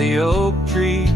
the oak tree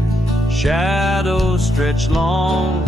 shadows stretch long,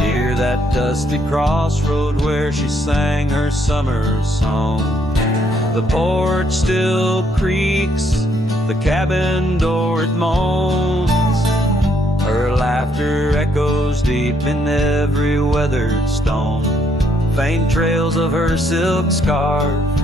near that dusty crossroad where she sang her summer song. The porch still creaks, the cabin door it moans, her laughter echoes deep in every weathered stone. Faint trails of her silk scarf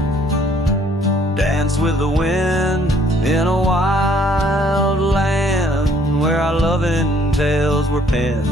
dance with the wind in a wild land where our loving tales were penned.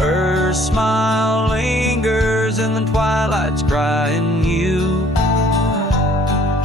Her smile lingers in the twilight's crying hue,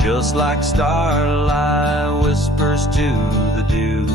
just like starlight whispers to the dew.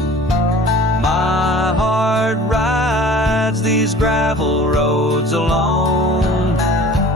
My heart rides these gravel roads alone,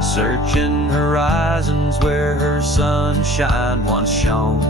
searching horizons where her sunshine once shone.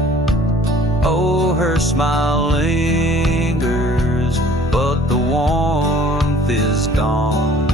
Oh, her smile lingers, but the warmth is gone.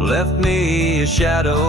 Left me a shadow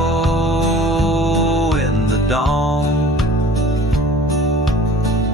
in the dawn.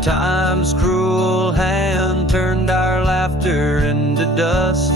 Time's cruel hand turned our laughter into dust.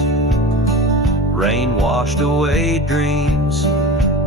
Rain washed away dreams,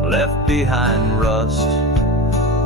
left behind rust.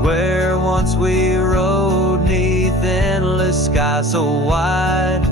Where once we rode neath endless sky so wide,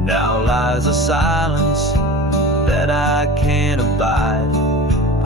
now lies a silence that I can't abide.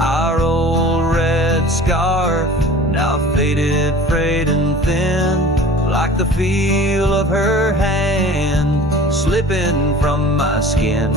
Our old red scarf, now faded, frayed and thin, like the feel of her hand slipping from my skin.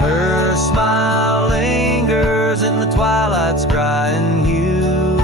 Her smile lingers in the twilight's crying hue,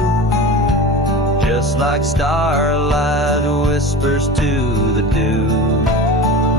just like starlight whispers to the dew.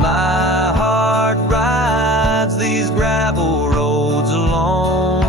My heart rides these gravel roads alone,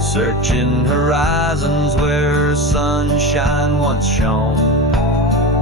searching horizons where sunshine once shone.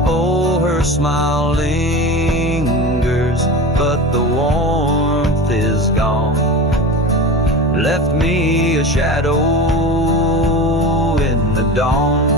Oh, her smile lingers, but the warmth is gone. Left me a shadow in the dawn.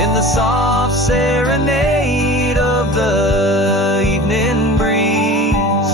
In the soft serenade of the evening breeze,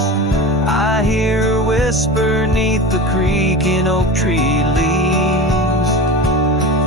I hear her whisper neath the creaking oak tree leaves.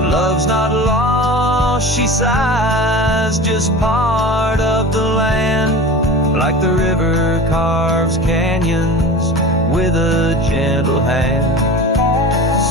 Love's not lost, she sighs, just part of the land, like the river carves canyons with a gentle hand.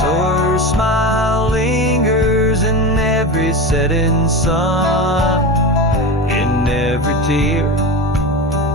So her smile lingers in every setting sun, in every tear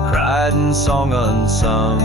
cried and song unsung.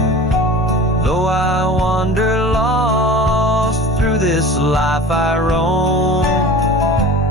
Though I wander lost through this life I roam,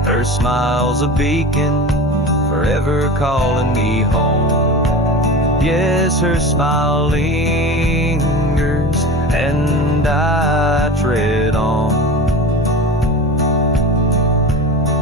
her smile's a beacon forever calling me home. Yes, her smile lingers and I tread on.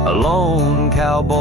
A lone cowboy,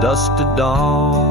dusk to dawn.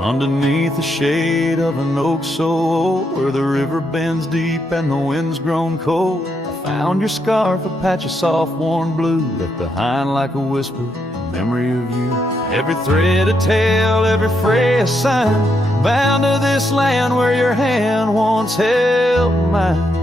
Underneath the shade of an oak so old, where the river bends deep and the wind's grown cold, I found your scarf, a patch of soft warm blue, left behind like a whisper, a memory of you. Every thread a tale, every fray a sign, bound to this land where your hand once held mine.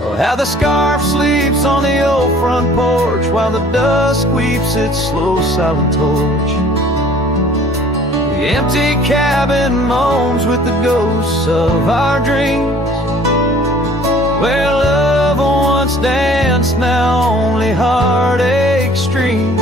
Oh, how the scarf sleeps on the old front porch, while the dusk weeps its slow silent torch. The empty cabin moans with the ghosts of our dreams, where love once danced, now only heartache streams.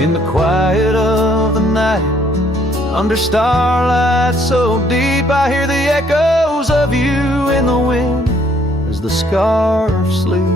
In the quiet of the night, under starlight so deep, I hear the echoes of you in the wind as the scarf sleeps.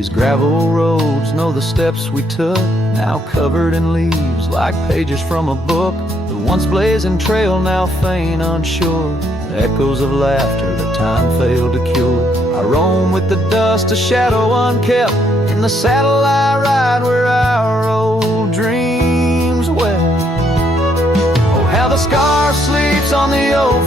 These gravel roads know the steps we took, now covered in leaves like pages from a book. The once blazing trail now faint unsure, the echoes of laughter that time failed to cure. I roam with the dust, a shadow unkept, in the saddle I ride where our old dreams went. Oh, how the scar sleeps on the old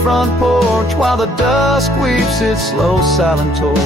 front porch, while the dusk weeps its slow silent torch.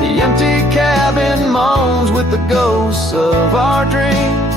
The empty cabin moans with the ghosts of our dreams.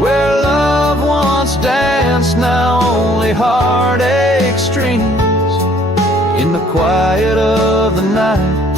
Where love once danced, now only heartache streams. In the quiet of the night,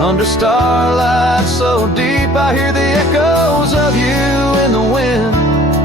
under starlight so deep, I hear the echoes of you in the wind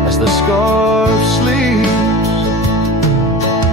as the scarf sleeps.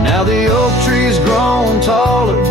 Now the oak tree's grown taller,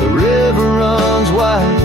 the river runs wide,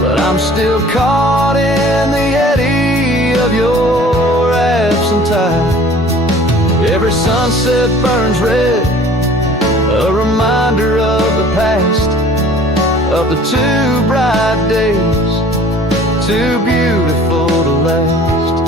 but I'm still caught in the eddy of your absent tide. Every sunset burns red, a reminder of the past, of the two bright days, too beautiful to last.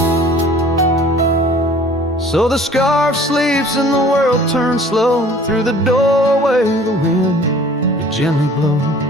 So the scarf sleeps and the world turns slow. Through the doorway the wind, it gently blows.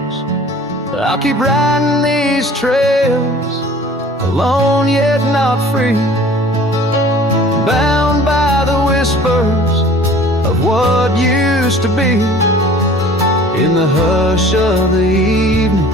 I'll keep riding these trails, alone yet not free, bound by the whispers of what used to be. In the hush of the evening,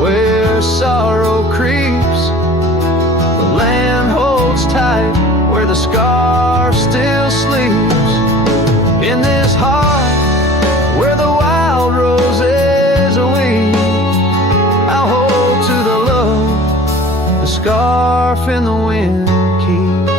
where sorrow creeps, the land holds tight where the scarf still sleeps. In this heart where the wild roses weep, I'll hold to the love the scarf in the wind keeps.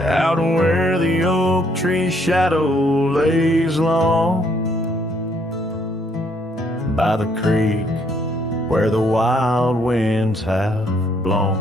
Out where the oak tree shadow lays long, by the creek where the wild winds have blown,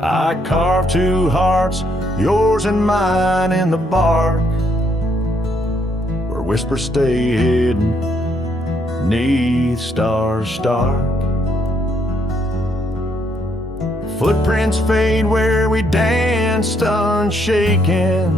I carved two hearts, yours and mine, in the bark, where whispers stay hidden 'neath stars stark. Footprints fade where we danced unshaken,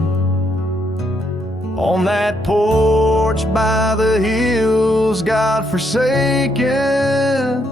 on that porch by the hills God-forsaken.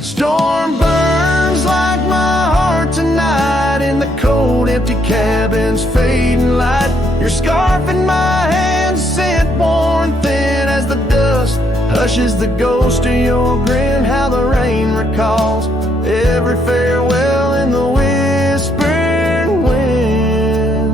Storm burns like my heart tonight, in the cold empty cabin's fading light. Your scarf in my hand, scent worn thin as the dust hushes the ghost of your grin. How the rain recalls every farewell in the whispering wind.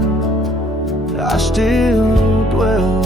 I still dwell.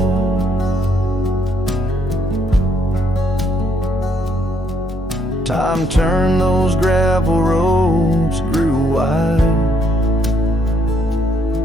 Time turned those gravel roads, grew wide.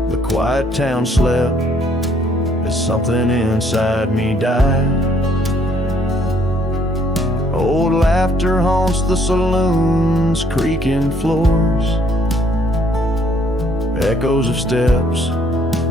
The quiet town slept as something inside me died. Old laughter haunts the saloon's creaking floors, echoes of steps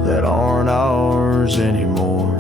that aren't ours anymore.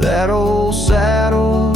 That old saddle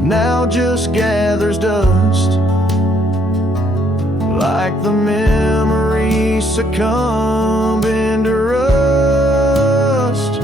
now just gathers dust, like the memories succumbing to rust.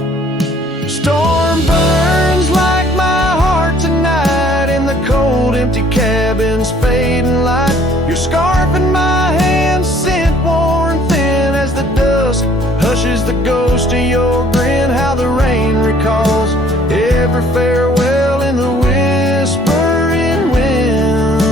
Storm burns like my heart tonight, in the cold empty cabin's fading light. Your scarf in my hand, scent worn thin as the dusk hushes the ghost of your grin. How the rain recalls every farewell in the whispering wind.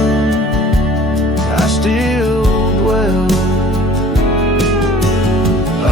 I still dwell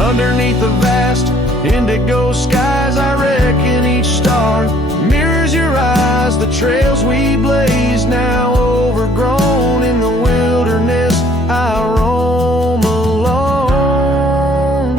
underneath the vast indigo skies. I reckon each star mirrors your eyes. The trails we blaze now overgrown, in the wilderness I roam alone.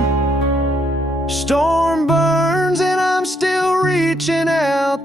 Storm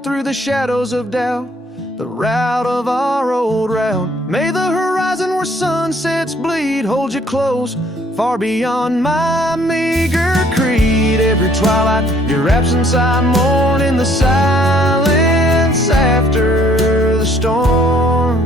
through the shadows of doubt, the route of our old route. May the horizon where sunsets bleed hold you close, far beyond my meager creed. Every twilight, your absence I mourn in the silence after the storm.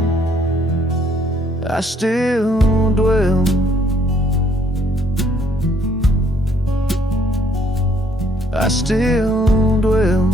I still dwell. I still dwell.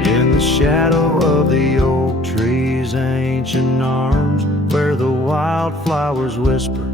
In the shadow of the oak trees' ancient arms, where the wildflowers whisper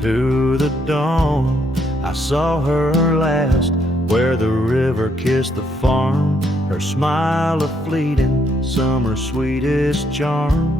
to the dawn, I saw her last, where the river kissed the farm, her smile a fleeting summer's sweetest charm.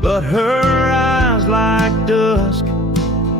But her eyes like dusk,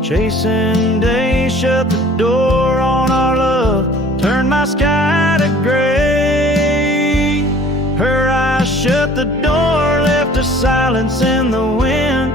chasing day, shut the door on our love, turned my sky to gray. Her eyes shut the door, left a silence in the wind,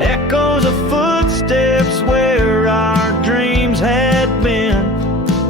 echoes of footsteps where our dreams had been.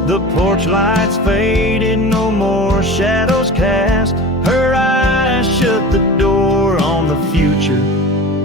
The porch lights faded, no more shadows cast. Her eyes shut the door on the future,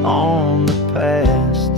on the past.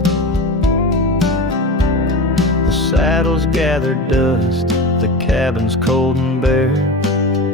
The saddles gathered dust, the cabin's cold and bare.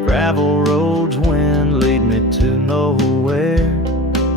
Gravel roads, wind lead me to nowhere.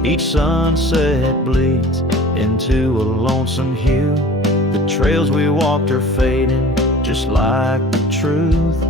Each sunset bleeds into a lonesome hue. The trails we walked are fading, just like the truth.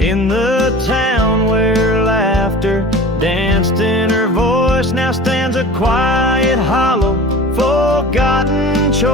In the town where laughter danced in her voice, now stands a quiet, hollow, forgotten choice.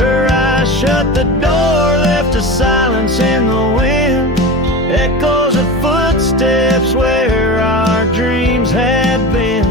Her eyes shut the door, left a silence in the wind, echoes of footsteps where our dreams had been.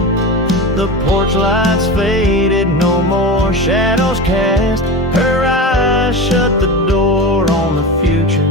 The porch lights faded, no more shadows cast. Her eyes shut the door on the future,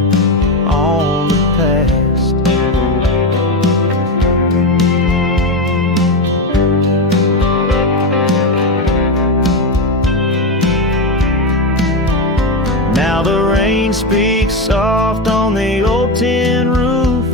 on the past. Now the rain speaks soft on the old tin roof,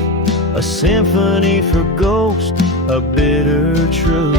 a symphony for ghosts, a bitter truth.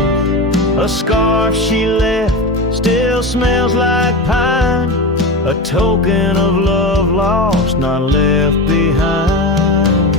A scarf she left still smells like pine, a token of love lost, not left behind.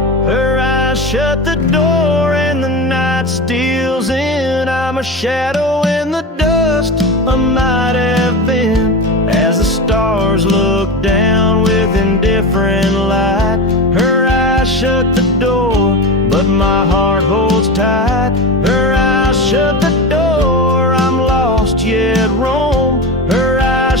Her eyes shut the door and the night steals in. I'm a shadow in the dust, I might have been, as the stars look down with indifferent light. Her eyes shut the door, but my heart holds tight. Her eyes shut the door, I'm lost yet roam. Her eyes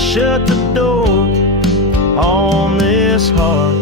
shut the door on this heart,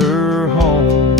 her home.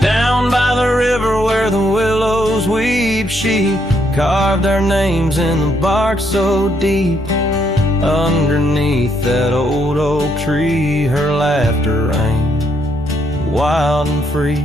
Down by the river where the willows weep, she carved our names in the bark so deep. Underneath that old oak tree, her laughter rang wild and free.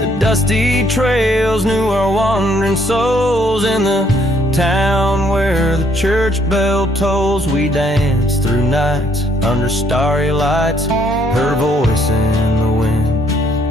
The dusty trails knew our wandering souls. In the town where the church bell tolls, we danced through nights under starry lights. Her voice in the wind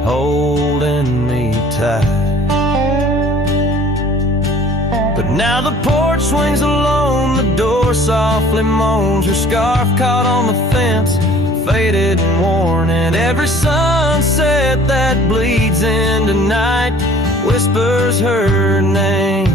holding me tight. But now the porch swings alone, the door softly moans. Her scarf caught on the fence, faded and worn, and every sunset that bleeds into night whispers her name,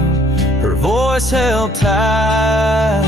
her voice held tight.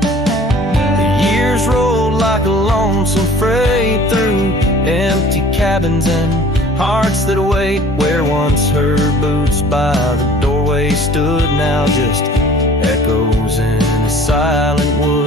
The years rolled like a lonesome freight through empty cabins and hearts that wait. Where once her boots by the doorway stood, now just echoes in a silent wood.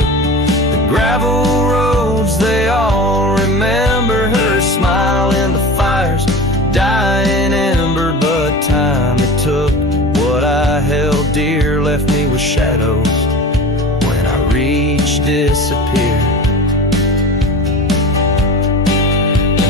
disappear.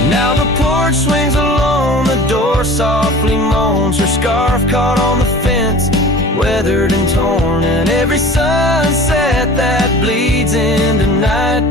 Now the porch swings alone, the door softly moans, her scarf caught on the fence, weathered and torn. And every sunset that bleeds into night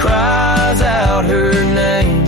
cries out her name,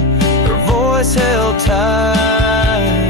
her voice held tight.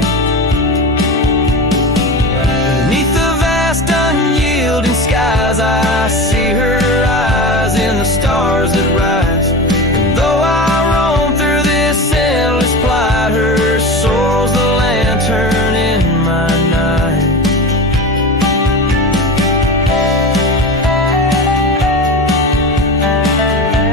Beneath the vast unyielding skies, I see her eyes in the stars that rise. And though I roam through this endless plight, her soul's the lantern in my night.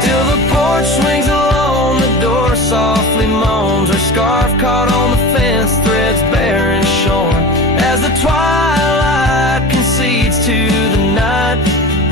Still the porch swings alone, the door softly moans, her scarf caught on the fence, threads bare and shorn. As the twilight concedes to the night,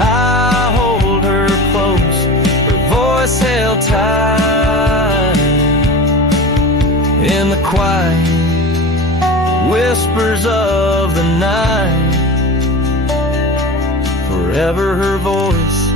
I hold her close, her voice held tight. In the quiet whispers of the night, forever her voice,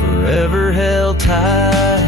forever held tight.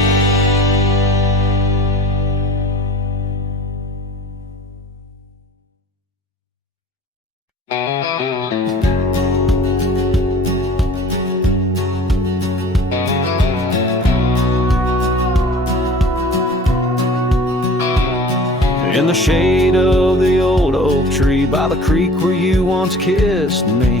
In the shade of the old oak tree by the creek where you once kissed me,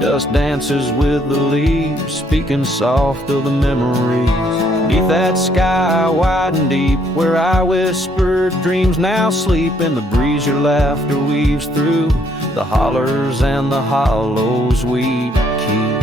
dust dances with the leaves, speaking soft of the memories. Beneath that sky wide and deep where I whispered dreams now sleep, in the breeze your laughter weaves through the hollers and the hollows we keep.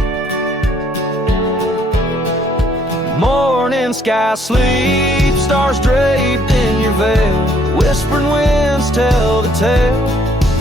Morning sky sleep, stars draped in your veil, whispering winds tell the tale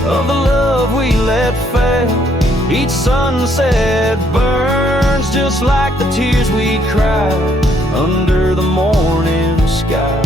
of the love we let fail. Each sunset burns just like the tears we cried under the morning sky,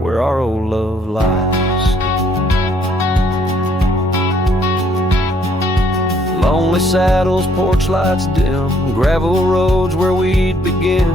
where our old love lies. Lonely saddles, porch lights dim, gravel roads where we'd begin,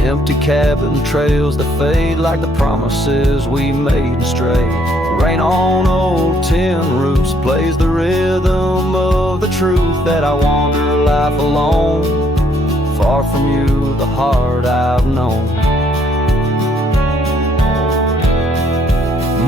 empty cabin trails that fade like the promises we made and strayed. Rain on old tin roofs plays the rhythm of the truth that I wander life alone, far from you, the heart I've known.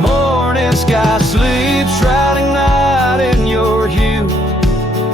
Morning sky sleeps, shrouding night in your hue,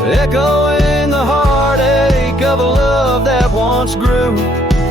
echoing the heartache of a love that once grew.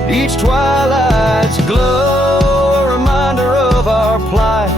Each twilight's glow, a reminder of our plight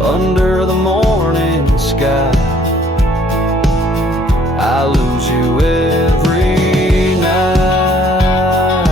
under the morning sky. I lose you every night.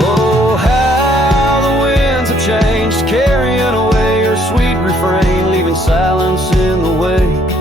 Oh, how the winds have changed, carrying away your sweet refrain, leaving silence in the wake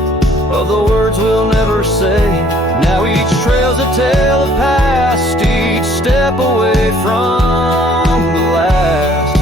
of the words we'll never say. Now each trail's a tale of past, each step away from the last.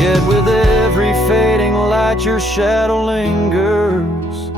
Yet with every fading light your shadow lingers,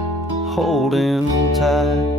holding tight.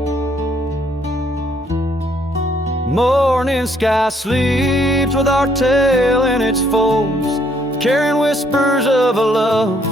Morning sky sleeps with our tale in its folds, carrying whispers of a love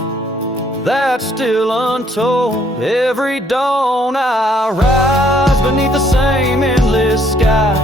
that's still untold. Every dawn I rise beneath the same endless sky,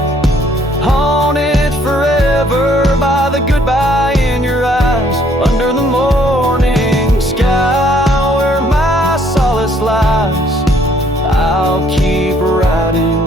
haunted forever by the goodbye in your eyes. Under the morning sky where my solace lies, I'll keep riding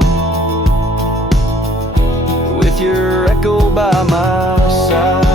with your echo by my side.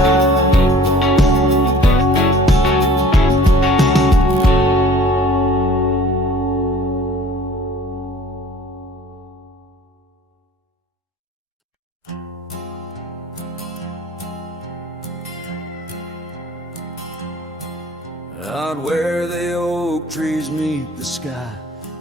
where the oak trees meet the sky.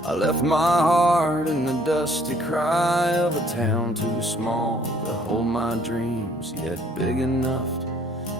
I left my heart in the dusty cry of a town too small to hold my dreams, yet big enough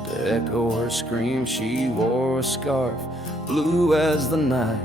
to echo her scream. She wore a scarf, blue as the night,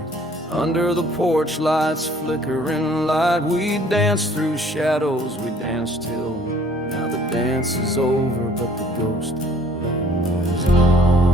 under the porch lights flickering light. We danced through shadows, we danced till now the dance is over, but the ghost lingers on.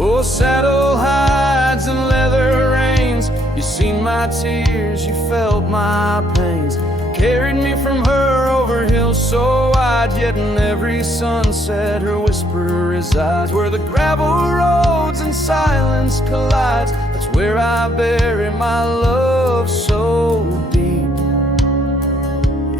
Oh, saddle hides and leather reins, you seen my tears, you felt my pains. Carried me from her over hills so wide, yet in every sunset her whisper resides. Where the gravel roads and silence collides, that's where I bury my love so deep.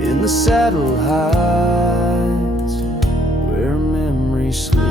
In the saddle hides, where memories sleep.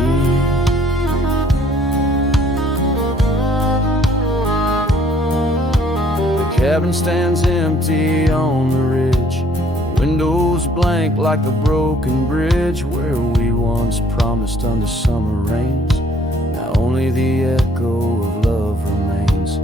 The cabin stands empty on the ridge, windows blank like a broken bridge. Where we once promised under summer rains, now only the echo of love remains.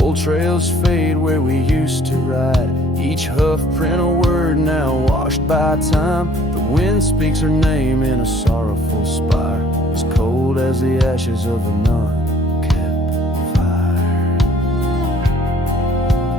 Old trails fade where we used to ride, each hoof print a word now washed by time. The wind speaks her name in a sorrowful spire, as cold as the ashes of a non-kept fire.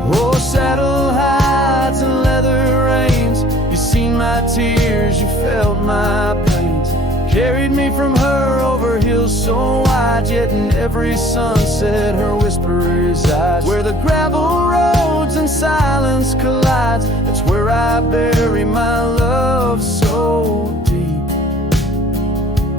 Oh, saddle hides and leather reins, you seen my tears, you felt my pains. Carried me from her over hills so wide, yet in every sunset her whisper resides. Where the gravel roads and silence collides, that's where I bury my love so deep.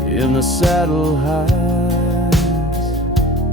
In the saddle hides,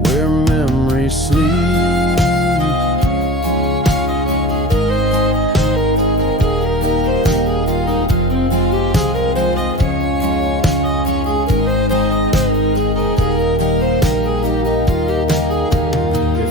where memories sleep.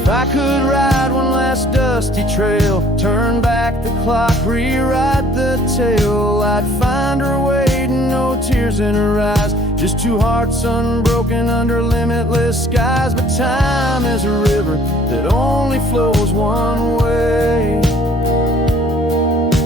I could ride one last dusty trail, turn back the clock, rewrite the tale. I'd find her waiting, no tears in her eyes, just two hearts unbroken under limitless skies. But time is a river that only flows one way,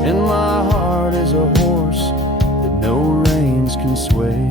and my heart is a horse that no reins can sway.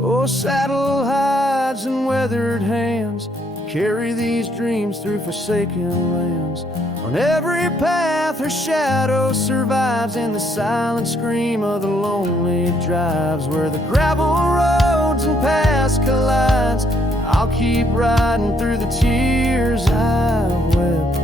Oh, saddle hides and weathered hands, carry these dreams through forsaken lands. On every path her shadow survives, in the silent scream of the lonely drives. Where the gravel roads and paths collides, I'll keep riding through the tears I've wept.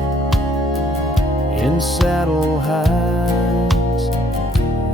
In saddle hides,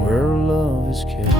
where love is kept.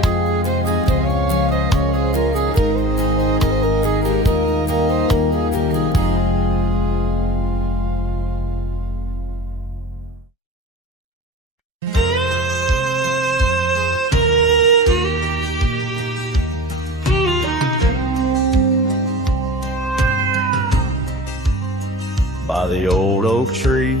By the old oak tree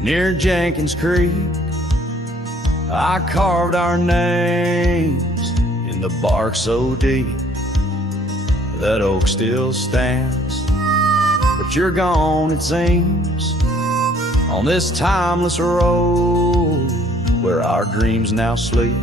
near Jenkins Creek, I carved our names in the bark so deep. That oak still stands, but you're gone it seems, on this timeless road where our dreams now sleep.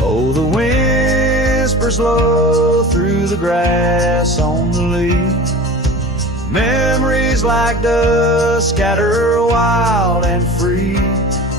Oh, the whispers low through the grass on the leaves, memories like dust scatter wild and free.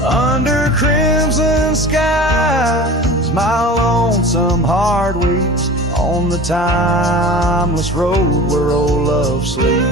Under crimson skies, my lonesome heart weeps, on the timeless road where old love sleeps.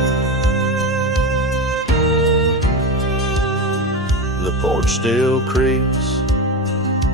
The porch still creaks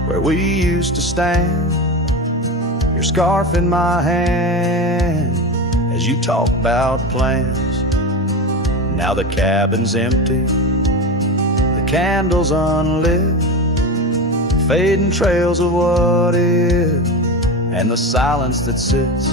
where we used to stand, your scarf in my hand as you talk about plans. Now the cabin's empty, the candles unlit, fading trails of what is, and the silence that sits.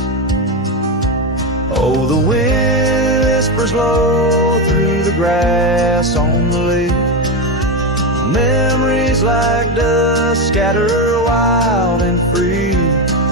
Oh, the wind whispers low through the grass on the lake. Memories like dust scatter wild and free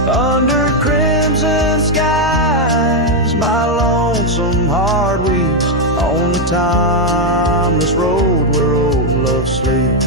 under crimson skies. My lonesome heart weeps on the timeless road where old love sleeps.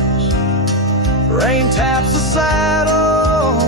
Rain taps the saddle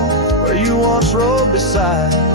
where you once rode beside.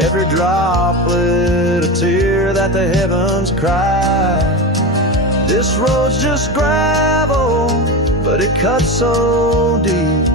Every droplet a tear that the heavens cry. This road's just gravel, but it cuts so deep,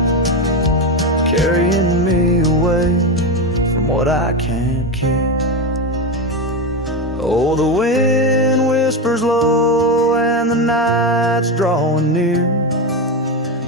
carrying me away from what I can't keep. Oh, the wind whispers low and the night's drawing near.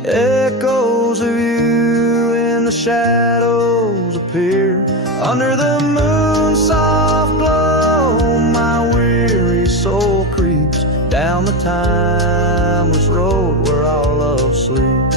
Echoes of you in the shadows appear. Under the moon's soft glow, my weary soul creeps down the timeless road where all love sleeps.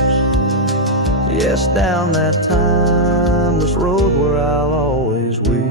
Yes, down that timeless road where I'll always weep.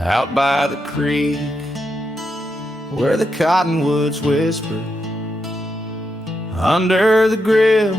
Out by the creek, where the cottonwoods whisper, under the grill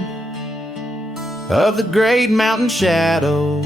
of the great mountain shadow,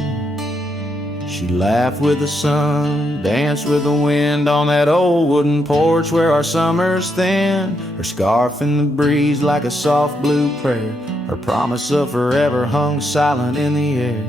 she laughed with the sun, danced with the wind on that old wooden porch where our summers thin. Her scarf in the breeze like a soft blue prayer, her promise of forever hung silent in the air.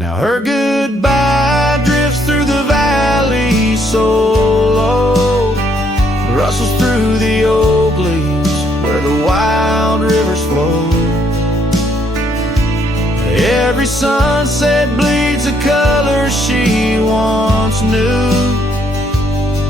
Now her goodbye drifts through the valley so low, rustles through the oak leaves where the wild rivers flow. Every sunset bleeds a color she once knew.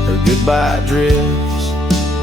Her goodbye drifts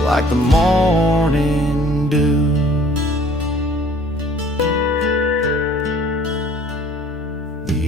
like the morning dew.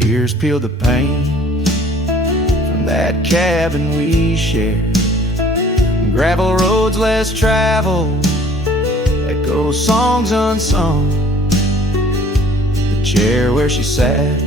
Years peel the paint from that cabin we shared. Gravel roads less traveled, echo songs unsung. The chair where she sat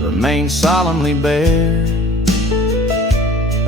remains solemnly bare,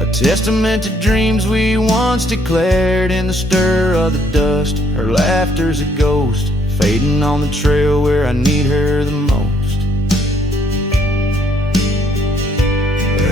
a testament to dreams we once declared. In the stir of the dust, her laughter's a ghost, fading on the trail where I need her the most.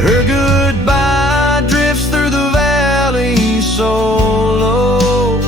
Her goodbye drifts through the valley so low,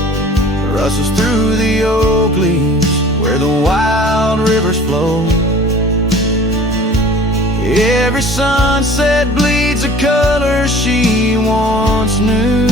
rustles through the oak leaves where the wild rivers flow. Every sunset bleeds a color she once knew.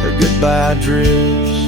Her goodbye drifts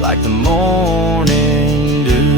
like the morning dew.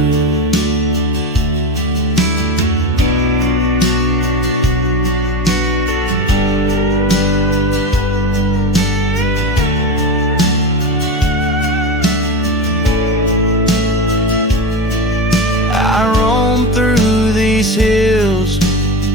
I roam through these hills,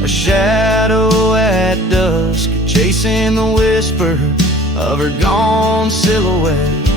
a shadow at dusk, chasing the whisper of her gone silhouette.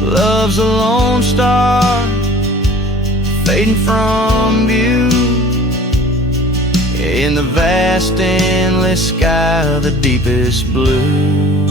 Love's a lone star, fading from view, in the vast endless sky of the deepest blue.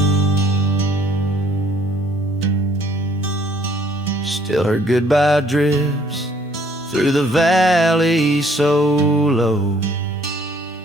Still her goodbye drifts through the valley so low,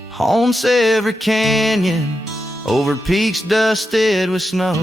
haunts every canyon, over peaks dusted with snow.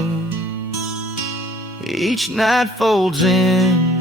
Each night folds in,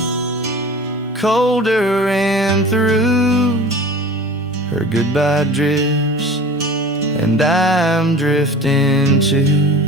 colder and through. Her goodbye drifts, and I'm drifting too.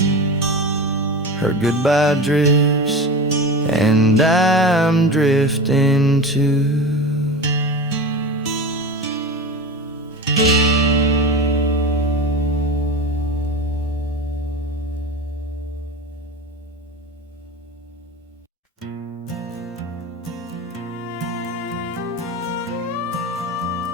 Her goodbye drifts, and I'm drifting too.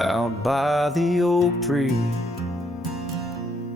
out by the oak tree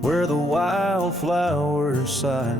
where the wildflowers sigh.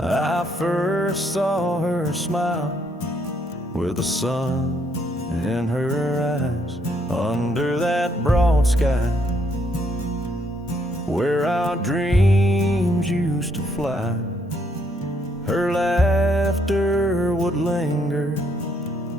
I first saw her smile with the sun in her eyes under that broad sky where our dreams used to fly. Her laughter would linger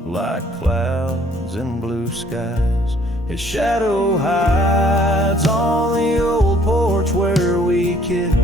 like clouds in blue skies. His shadow hides on the old porch where we kissed,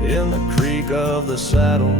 in the creak of the saddle,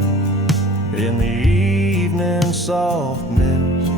in the evening soft mist.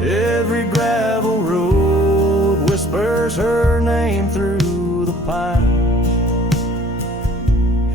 Every gravel road whispers her name through the pines.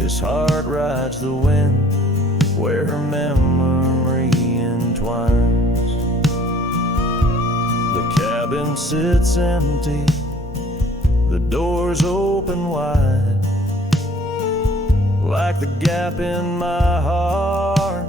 His heart rides the wind where her memory entwines. The cabin sits empty, the doors open wide, like the gap in my heart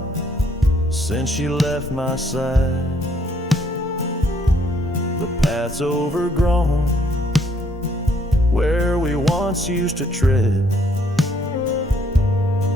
since she left my side. The path's overgrown where we once used to tread,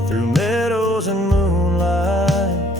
through meadows and moonlight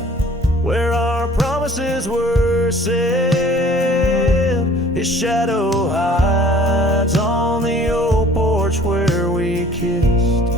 where our promises were said. His shadow hides on the old porch where we kissed,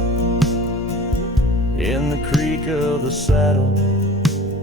in the creak of the saddle,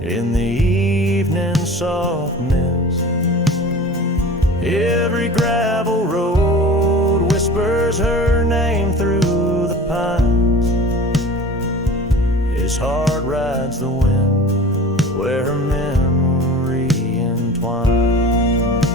in the evening soft mist. Every gravel road whispers her name through the pines. His heart rides the wind where her memory entwines.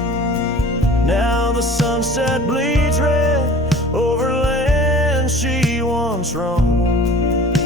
Now the sunset bleeds red over land she once roamed.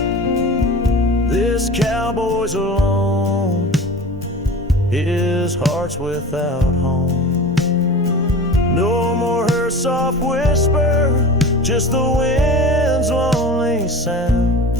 This cowboy's alone, his heart's without home. No more her soft whisper, just the wind's lonely sound,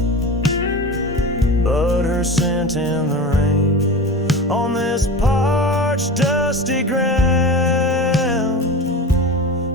but her scent in the rain on this parched, dusty ground.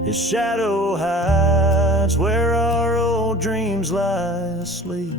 His shadow hides where our old dreams lie asleep,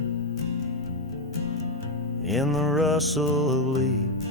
in the rustle of leaves,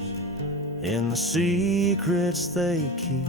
in the secrets they keep.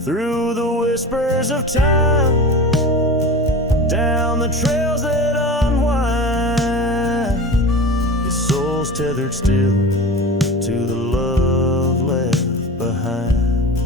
Through the whispers of time, down the trails that unwind, his soul's tethered still to the love left behind.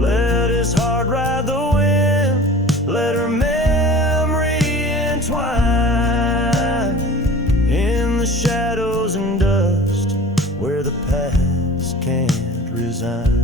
Let his heart ride the wind, let her memory entwine, in the shadows and dust where the past can't resign.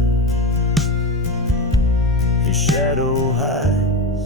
His shadow hides,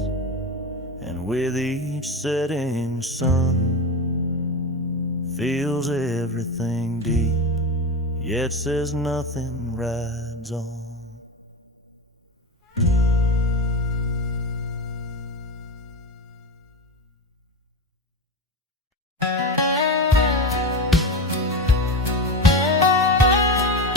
and with each setting sun, feels everything deep, yet says nothing, rides on.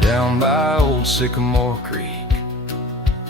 Down by old Sycamore Creek,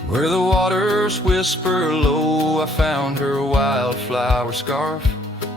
where the waters whisper low, I found her wildflower scarf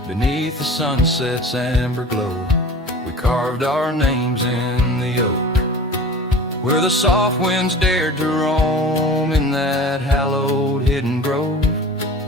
beneath the sunset's amber glow. We carved our names in the oak, where the soft winds dared to roam, in that hallowed hidden grove,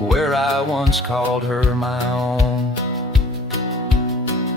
where I once called her my own.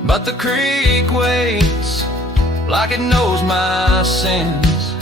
But the creek waits like it knows my sins,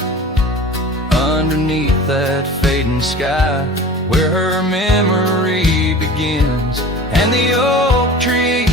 underneath that fading sky, where her memory begins. And the oak tree,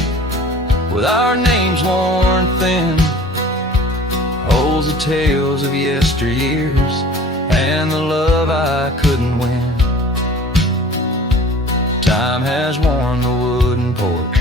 with our names worn thin, holds the tales of yesteryears and the love I couldn't win. Time has worn the wooden porch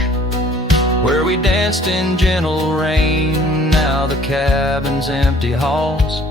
where we danced in gentle rain. Now the cabin's empty halls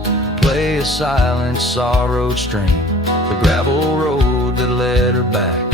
play a silent sorrowed strain. The gravel road that led her back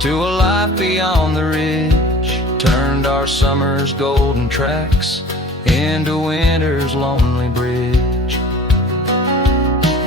to a life beyond the ridge. Turned our summer's golden tracks into winter's lonely bridge.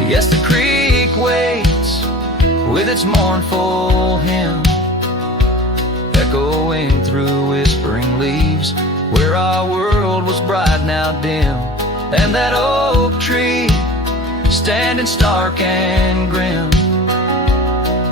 Yes, the creek waits with its mournful hymn, echoing through whispering leaves, where our world was bright now dim. And that oak tree, standing stark and grim,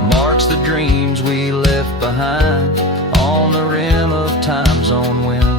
marks the dreams we left behind on the rim of time's own wind.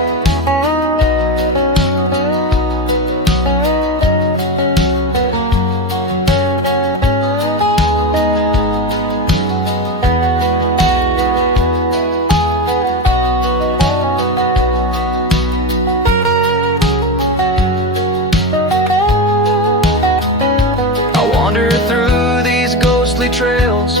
Trails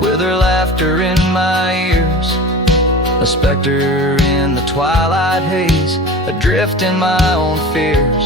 with her laughter in my ears, a specter in the twilight haze, adrift in my own fears.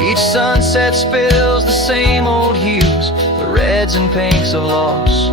Each sunset spills the same old hues, the reds and pinks of loss,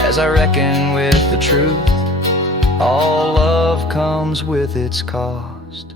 as I reckon with the truth, all love comes with its cost.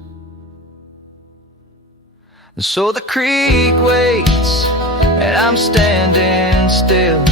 And so the creek waits, and I'm standing still,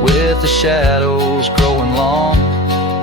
with the shadows growing long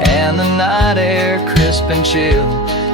and the night air crisp and chill.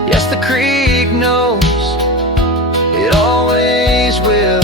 Yes, the creek knows, it always will,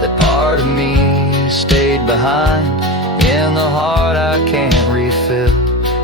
that part of me stayed behind in the heart I can't refill.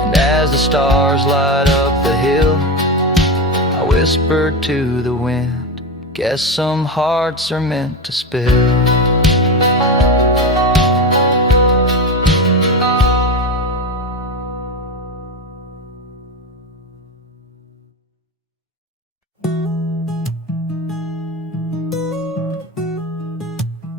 And as the stars light up the hill, I whispered to the wind, guess some hearts are meant to spill.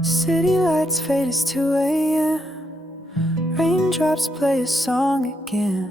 City lights fade as 2 a.m. Raindrops play a song again.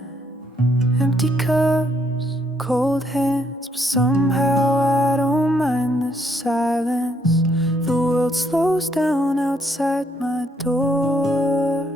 Empty cups, cold hands, but somehow I don't mind the silence. The world slows down outside my door,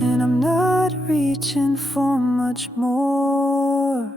and I'm not reaching for much more.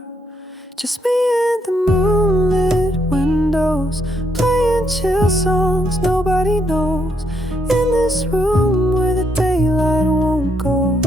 Just me and the moonlit windows, playing chill songs nobody knows. In this room where the daylight won't go,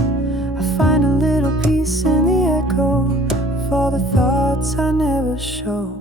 I find a little peace in the echo of all the thoughts I never show.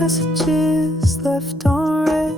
Messages left on read,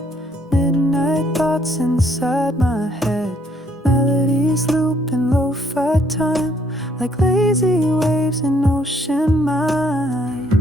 midnight thoughts inside my head. Melodies loop in lo-fi time, like lazy waves in ocean mind.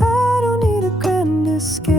I don't need a grand escape,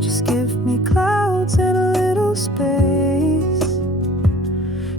just give me clouds and a little space.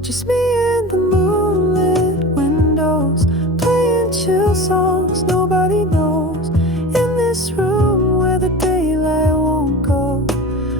Just me and the moonlit windows, playing chill songs nobody knows. In this room where the daylight won't go,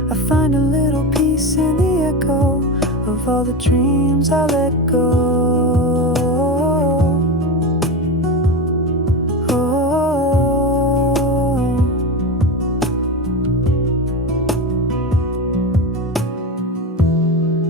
I find a little peace in the echo of all the dreams I let go.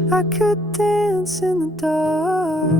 I could dance in the dark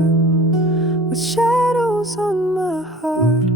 with shadows on my heart,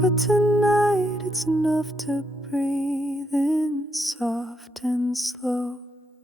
but tonight it's enough to breathe in soft and slow.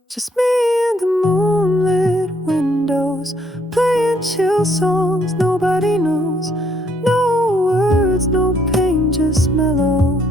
Just me and the moonlit windows, playing chill songs nobody knows. No words, no pain, just mellow.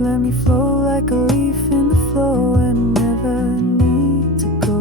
Let me flow like a leaf in the flow and never need to go.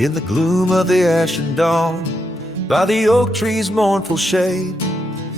In the gloom of the ashen dawn, by the oak tree's mournful shade,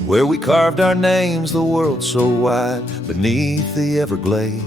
where we carved our names, the world so wide, beneath the Everglade.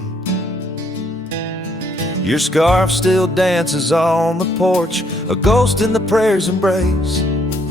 Your scarf still dances on the porch, a ghost in the prayer's embrace.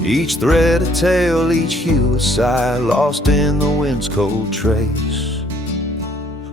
Each thread a tale, each hue a sigh, lost in the wind's cold trace.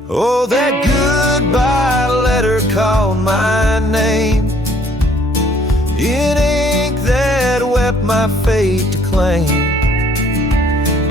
Oh, that goodbye letter called my name, in ink that wept my fate to claim.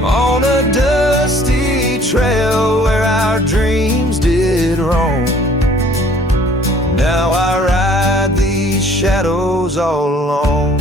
On a dusty trail where our dreams did roam, now I ride these shadows all alone.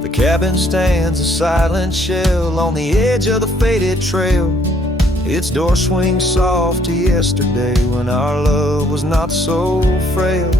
The cabin stands a silent shell on the edge of the faded trail. Its door swings soft to yesterday when our love was not so frail.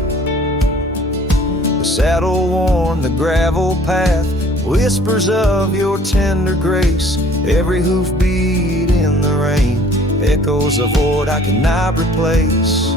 The saddle worn, the gravel path, whispers of your tender grace. Every hoofbeat in the rain, echoes of what I cannot replace.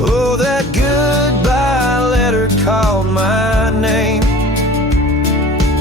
Oh, that goodbye letter called my name,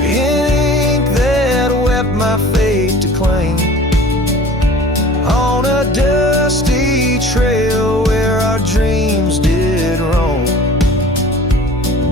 in ink that wept my fate to claim. On a dusty trail where our dreams did roam,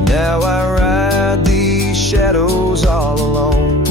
now I ride these shadows all alone.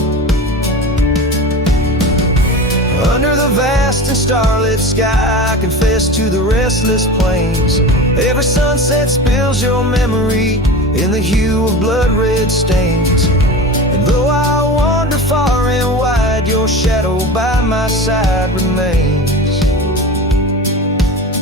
Under the vast and starlit sky, I confess to the restless plains. Every sunset spills your memory in the hue of blood-red stains. And though I wander far and wide, your shadow by my side remains,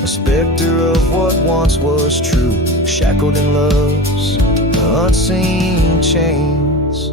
a specter of what once was true, shackled in love's unseen chains.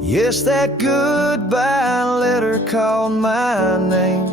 Yes, that goodbye letter called my name,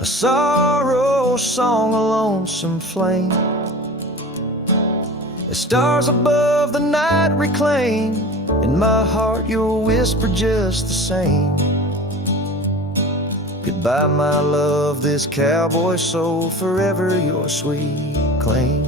a sorrow song, a lonesome flame. As stars above the night reclaim, in my heart you'll whisper just the same. Goodbye, my love, this cowboy soul, forever your sweet claim.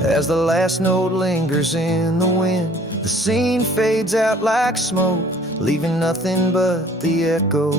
As the last note lingers in the wind, the scene fades out like smoke, leaving nothing but the echo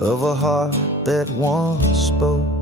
of a heart that once spoke.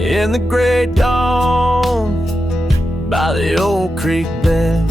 In the great dawn, by the old creek bed,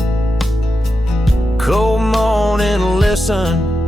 cold morning, listen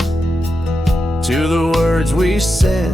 to the words we said.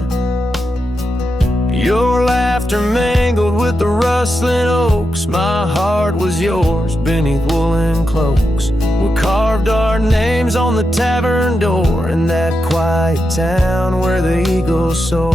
Your laughter mingled with the rustling oaks. My heart was yours beneath woolen cloaks. We carved our names on the tavern door in that quiet town where the eagles soar.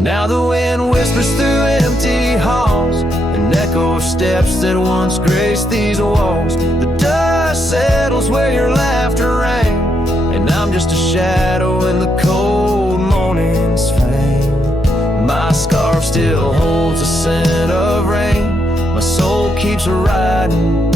Now the wind whispers through empty halls, an echo of steps that once graced these walls. The dust settles where your laughter rang, and I'm just a shadow in the cold morning's flame. My scarf still holds the scent of rain. My soul keeps riding,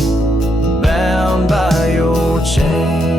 bound by your chain.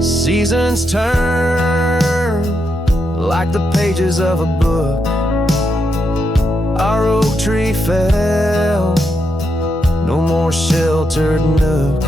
Seasons turn like the pages of a book. Our oak tree fell, no more sheltered nook.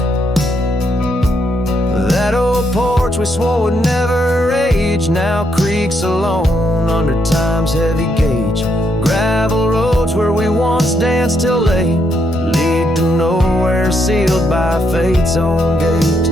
That old porch we swore would never age now creaks alone under time's heavy gauge. Gravel roads where we once danced till late lead to nowhere, sealed by fate's own gate.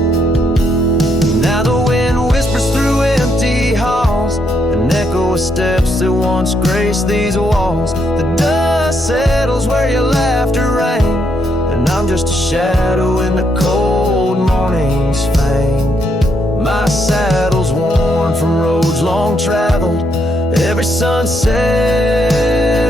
Now the wind whispers through empty halls, an echo of steps that once graced these walls. The dust dust settles where your laughter rang, and I'm just a shadow in the cold morning's fang. My saddle's worn from roads long traveled, every sunset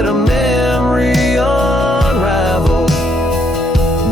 a memory unraveled.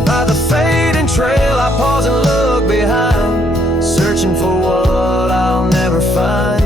By the fading trail I pause and look behind, searching for what I'll never find.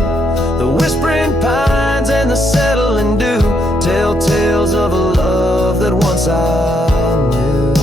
The whispering pines and the settling dew tell tales of a love that once I knew.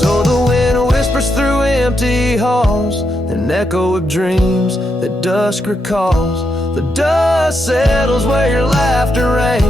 So the wind whispers through empty halls, an echo of dreams that dusk recalls. The dust settles where your laughter rang,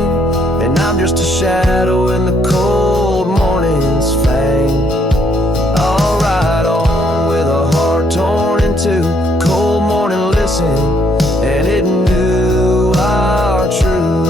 and I'm just a shadow in the cold morning's fang. I'll ride on with a heart torn in two, cold morning listened, and it knew our truth.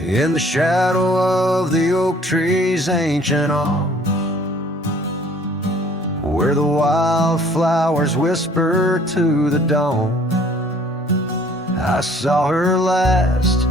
In the shadow of the oak tree's ancient arms, where the wildflowers whisper to the dawn, I saw her last,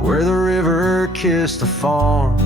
where the river kissed the farm.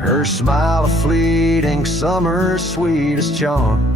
Her smile a fleeting summer's sweetest charm,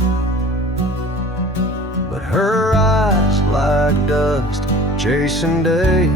but her eyes like dust chasing day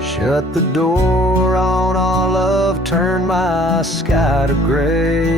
shut the door on our love, turned my sky to gray.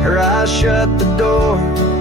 Her eyes shut the door,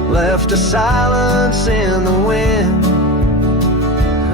left a silence in the wind,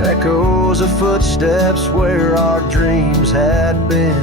echoes of footsteps where our dreams had been.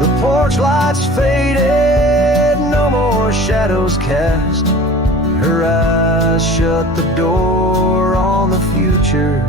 The porch lights faded, no more shadows cast. Her eyes shut the door on the future,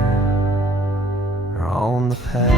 on the past.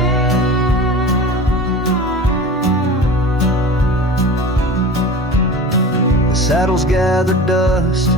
The saddles gathered dust,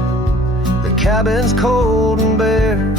the cabin's cold and bare,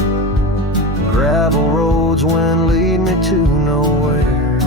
gravel roads went lead me to nowhere.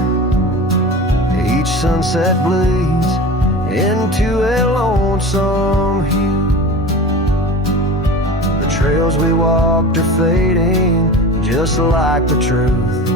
Each sunset bleeds into a lonesome hue. The trails we walked are fading just like the truth.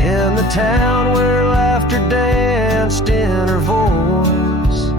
In the town where laughter danced in her voice,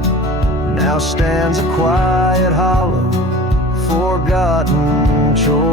now stands a quiet hollow, forgotten choice.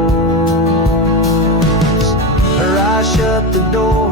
Her eyes shut the door,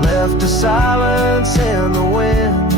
left a silence in the wind,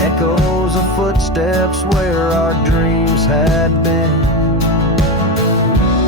echoes of footsteps where our dreams had been.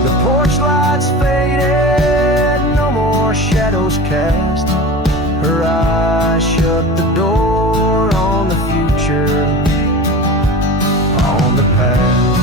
The porch lights faded, no more shadows cast. Her eyes shut the door on the future, on the past.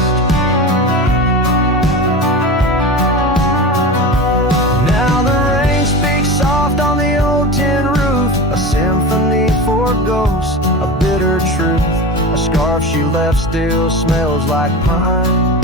Now the rain speaks soft on the old tin roof, a symphony for ghosts, a bitter truth. A scarf she left still smells like pine,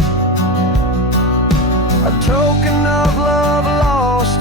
a token of love lost,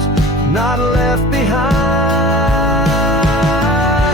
not left behind.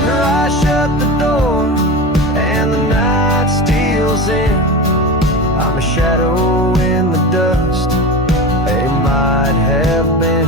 Her eyes shut the door, and the night steals in. I'm a shadow in the dust, a might have been.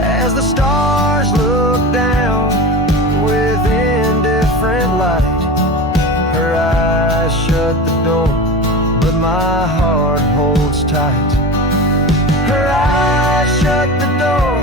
As the stars look down with indifferent light, her eyes shut the door, but my heart holds tight. Her eyes shut the door,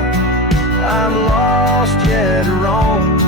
I'm lost yet wrong.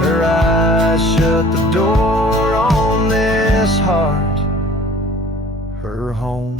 Her eyes shut the door on this heart, her home.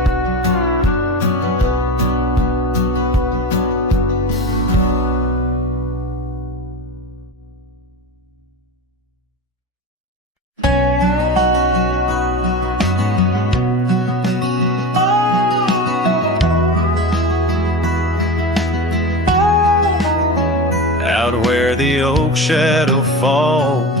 out where the oak shadow falls,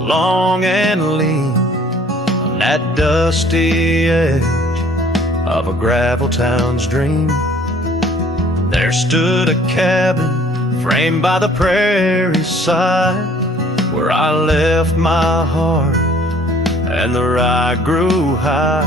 long and lean, on that dusty edge of a gravel town's dream. There stood a cabin framed by the prairie side, where I left my heart and the rye grew high.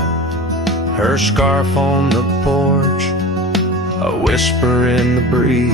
Her scarf on the porch, a whisper in the breeze,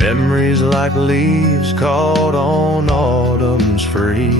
memories like leaves caught on autumn's freeze.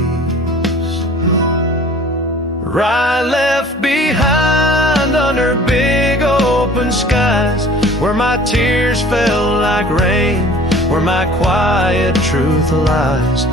Rye left behind under big open skies, where my tears fell like rain, where my quiet truth lies.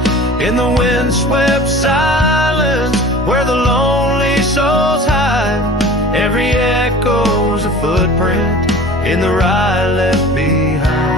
In the windswept silence, where the lonely souls hide, every echo's a footprint in the rye left behind.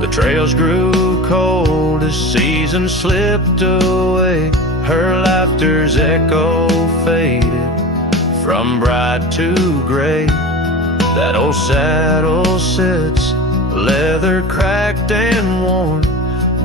The trails grew cold as season slipped away. Her laughter's echo faded from bright to gray. That old saddle sits, leather cracked and worn,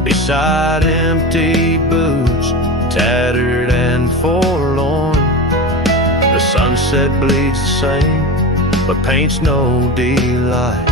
beside empty boots, tattered and forlorn. The sunset bleeds the same, but paints no delight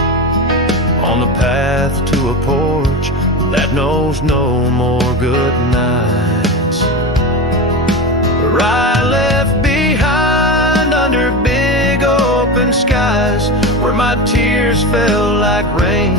on the path to a porch that knows no more good nights. Rye left behind under big open skies, where my tears fell like rain,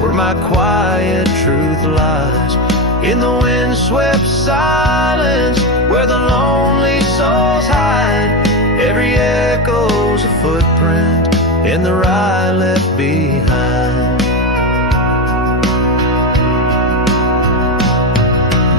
where my quiet truth lies. In the windswept silence, where the lonely souls hide, every echo's a footprint in the rye left behind.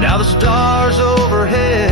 Now the stars overhead,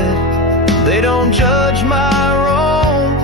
they don't judge my wrong,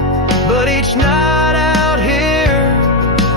but each night out here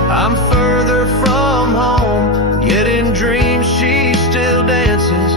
I'm further from home. Yet in dreams she still dances,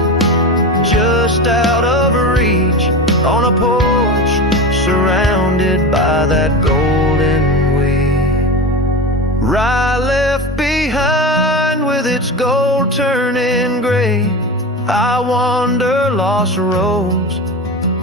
just out of reach, on a porch surrounded by that golden wheat. Rye left behind with its gold turning gray, I wander lost roads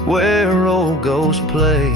where old ghosts play.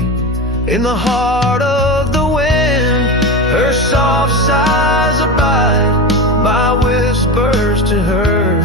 In the heart of the wind, her soft sighs abide, my whispers to her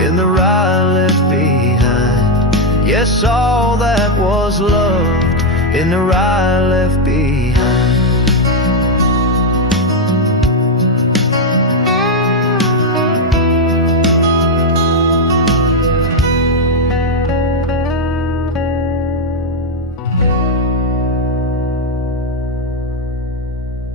in the rye left behind. Yes, all that was loved in the rye left behind.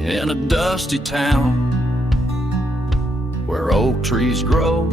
In a dusty town where oak trees grow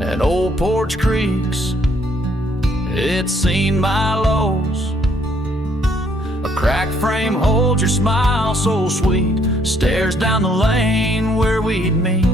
and old porch creaks, it's seen my lows. A cracked frame holds your smile so sweet, stares down the lane where we'd meet.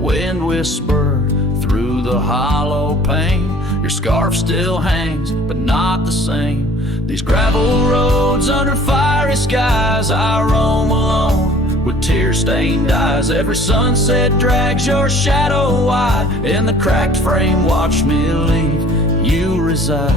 Wind whisper through the hollow pane, your scarf still hangs but not the same. These gravel roads under fiery skies, I roam alone with tear-stained eyes. Every sunset drags your shadow wide, in the cracked frame watch me leave, you reside.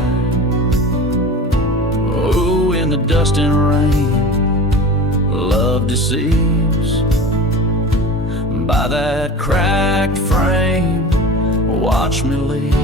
Oh, in the dust and rain, love deceives. By that cracked frame, watch me leave.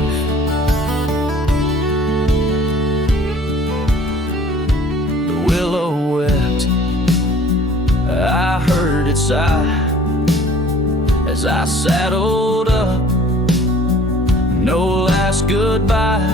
Willow wept, I heard it sigh as I saddled up. No last goodbye.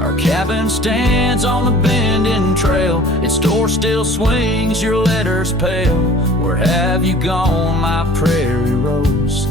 Our cabin stands on the bending trail, its door still swings, your letters pale. Where have you gone, my prairie rose?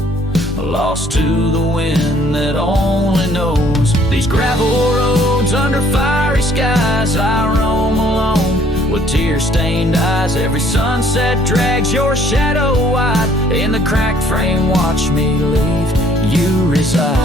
Lost to the wind that only knows. These gravel roads under fiery skies, I roam alone with tear-stained eyes. Every sunset drags your shadow wide. In the cracked frame, watch me leave, you reside.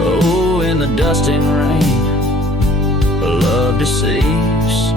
Oh, in the dust and rain, love deceives.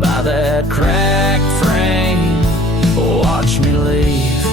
By that cracked frame, watch me leave.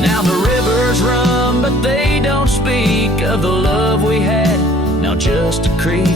Now the rivers run, but they don't speak of the love we had. Now just a creek.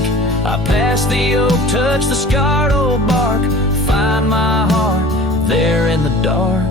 I pass the oak, touch the scarred old bark, find my heart there in the dark.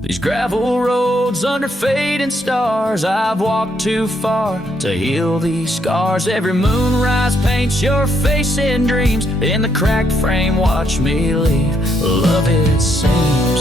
These gravel roads under fading stars, I've walked too far to heal these scars. Every moonrise paints your face in dreams. In the cracked frame, watch me leave. Love, it seems,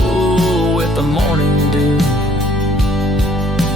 oh, with the morning dew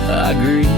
I grieve.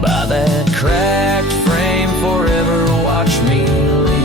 By that cracked frame, forever watch me leave.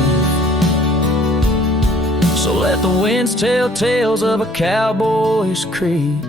So let the winds tell tales of a cowboy's creed.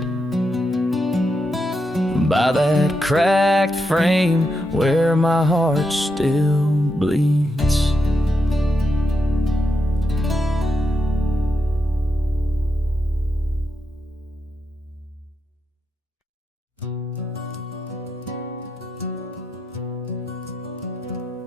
By that cracked frame where my heart still bleeds.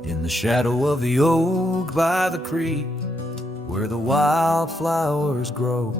In the shadow of the oak by the creek, where the wildflowers grow,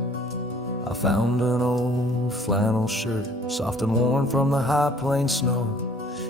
I found an old flannel shirt, soft and worn from the high plain snow.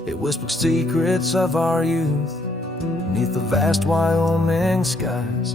It whispered secrets of our youth, beneath the vast Wyoming skies,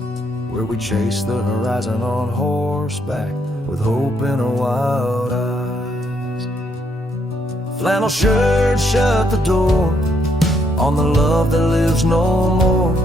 where we chased the horizon on horseback, with hope in our wild eyes. Flannel shirt shut the door on the love that lives no more.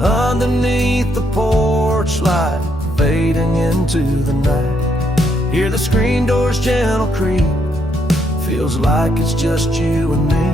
Underneath the porch light, fading into the night, hear the screen door's gentle creak. Feels like it's just you and me,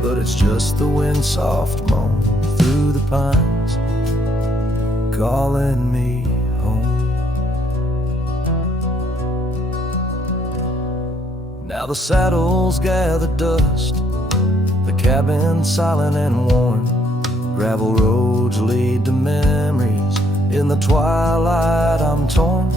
but it's just the wind soft moan through the pines, calling me home. Now the saddles gather dust, the cabin silent and worn. Gravel roads lead to memories. In the twilight I'm torn.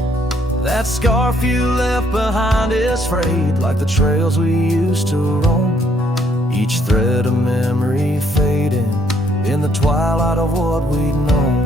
That scarf you left behind is frayed, like the trails we used to roam. Each thread a memory fading in the twilight of what we'd known.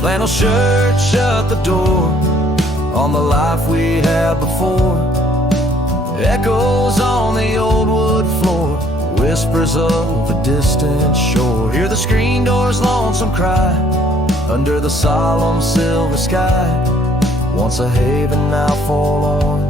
Flannel shirt shut the door on the life we had before. Echoes on the old wood floor, whispers of a distant shore. Hear the screen door's lonesome cry under the solemn silver sky. Once a haven, now forlorn.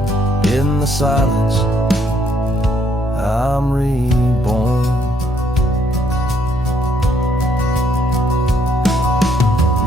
In the silence, I'm reborn.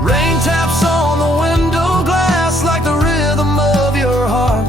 Rain taps on the window glass like the rhythm of your heart.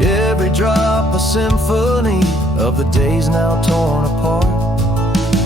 Every drop a symphony of the days now torn apart.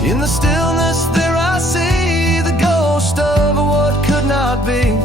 In the stillness there I see the ghost of what could not be,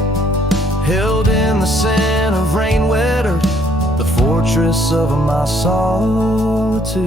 held in the scent of rain-wet earth, the fortress of my solitude.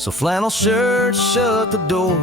So flannel shirt shut the door,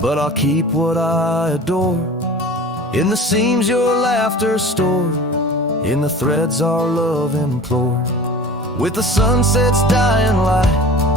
but I'll keep what I adore. In the seams your laughter stored, in the threads our love implored. With the sunset's dying light,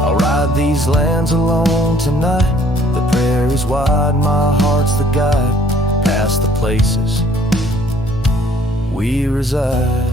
I'll ride these lands alone tonight. The prairie's wide, my heart's the guide, past the places we reside.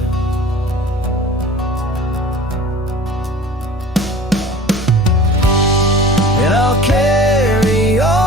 And I'll carry on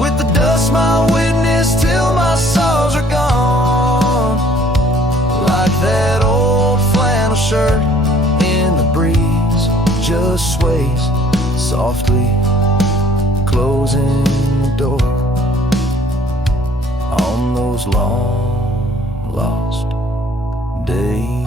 with the dust my witness till my sorrows are gone. Like that old flannel shirt in the breeze, just sways softly, closing the door on those long lost days.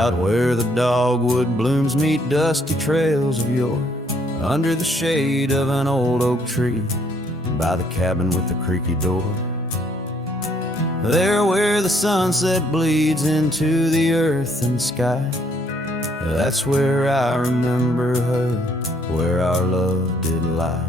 Out where the dogwood blooms meet dusty trails of yore, under the shade of an old oak tree, by the cabin with the creaky door. There where the sunset bleeds into the earth and sky, that's where I remember her, where our love did lie.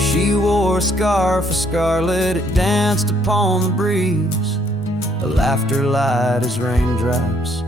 She wore a scarf of scarlet, it danced upon the breeze, a laughter light as raindrops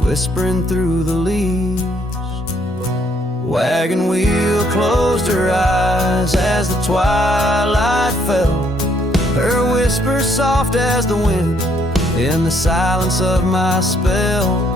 whispering through the leaves. Wagon wheel closed her eyes as the twilight fell, her whisper soft as the wind in the silence of my spell.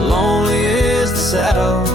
Lonely is the saddle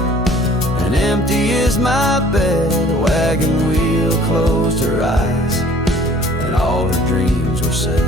and empty is my bed. The wagon wheel closed her eyes and all her dreams were said.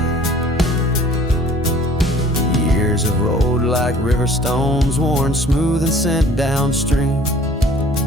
Years have rolled like river stones, worn smooth and sent downstream.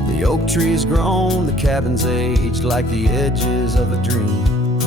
The oak tree's grown, the cabin's aged like the edges of a dream.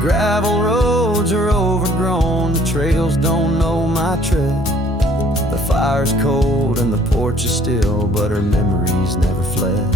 Gravel roads are overgrown, the trails don't know my tread. The fire's cold and the porch is still, but her memories never fled.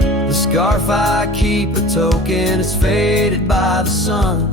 The scarf I keep a token, it's faded by the sun,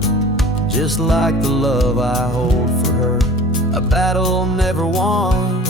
just like the love I hold for her, a battle never won.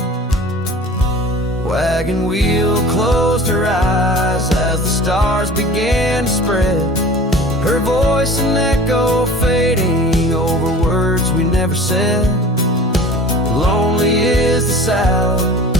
Wagon wheel closed her eyes as the stars began to spread, her voice an echo fading over words we never said. Lonely is the saddle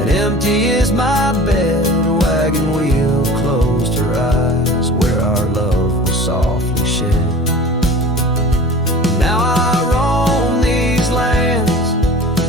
and empty is my bed. A wagon wheel closed her eyes where our love was softly shed. Now I roam these lands,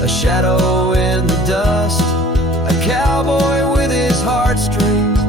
a shadow in the dust, a cowboy with his heartstrings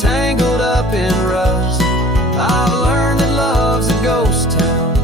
tangled up in rust. I've learned that love's a ghost town,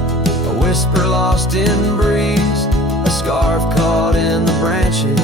a whisper lost in breeze, a scarf caught in the branches,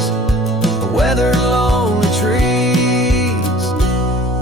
a weathered lonely trees.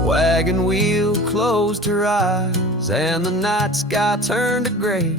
Wagon wheel closed her eyes and the night sky turned to gray,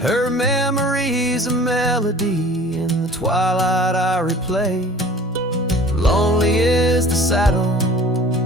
her memory's a melody in the twilight I replay. Lonely is the saddle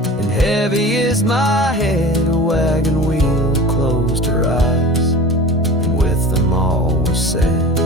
and heavy is my head. A wagon wheel closed her eyes and with them all was said.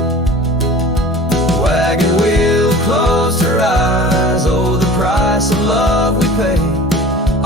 Wagon wheel closed her eyes, oh the price of love we pay.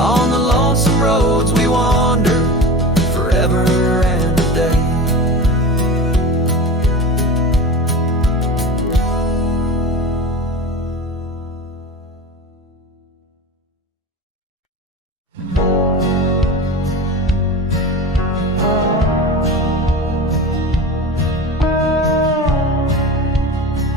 On the lonesome roads we wander forever and a day.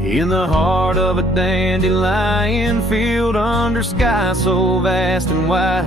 In the heart of a dandelion field under sky so vast and wide,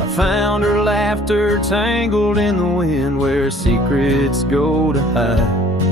I found her laughter tangled in the wind where secrets go to hide.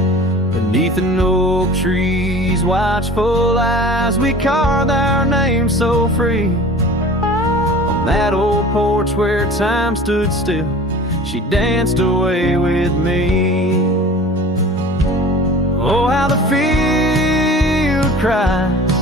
Beneath an oak tree's watchful eyes we carved our names so free. On that old porch where time stood still, she danced away with me. Oh, how the field cries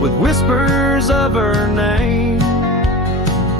with whispers of her name.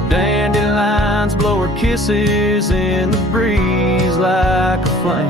Dandelions blow her kisses in the breeze like a flame.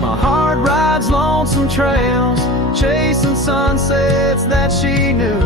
My heart rides lonesome trails, chasing sunsets that she knew.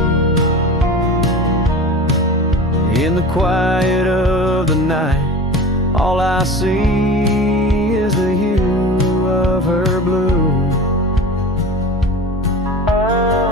In the quiet of the night, all I see is the hue of her blue.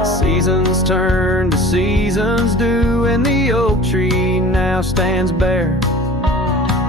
Seasons turn to seasons do, and the oak tree now stands bare.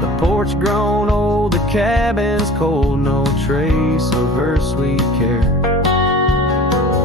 The porch grown old, the cabin's cold, no trace of her sweet care.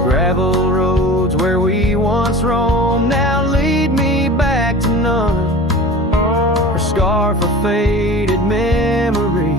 Gravel roads where we once roamed now lead me back to none. Her scarf a faded memory,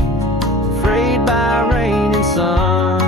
frayed by rain and sun.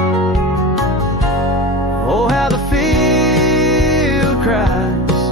Oh, how the field cries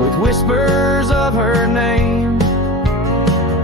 with whispers of her name.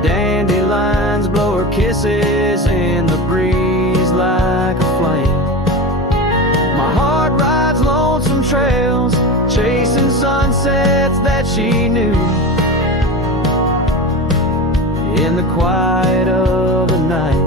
Dandelions blow her kisses kisses in the breeze like a flame. My heart rides lonesome trails, chasing sunsets that she knew. In the quiet of the night,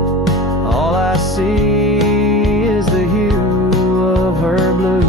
all I see is the hue of her blue.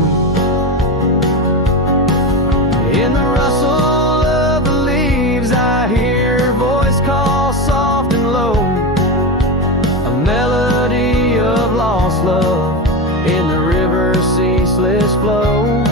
In the rustle of the leaves, I hear her voice call soft and low, a melody of lost love in the river's ceaseless flow.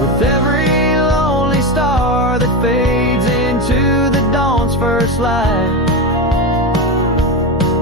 With every lonely star that fades into the dawn's first light,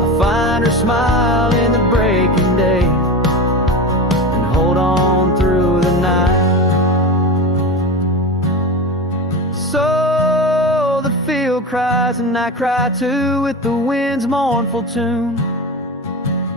I find her smile in the breaking day and hold on through the night. So the field cries and I cry too, with the wind's mournful tune.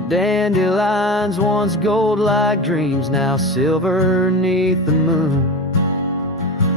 Dandelions once gold like dreams, now silver 'neath the moon.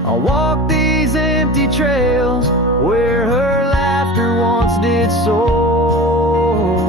I'll walk these empty trails where her laughter once did soar,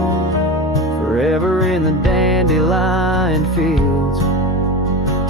forever in the dandelion fields,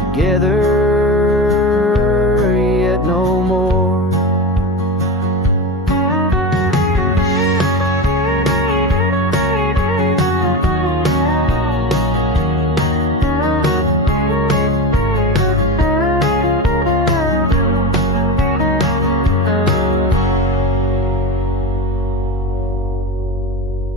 together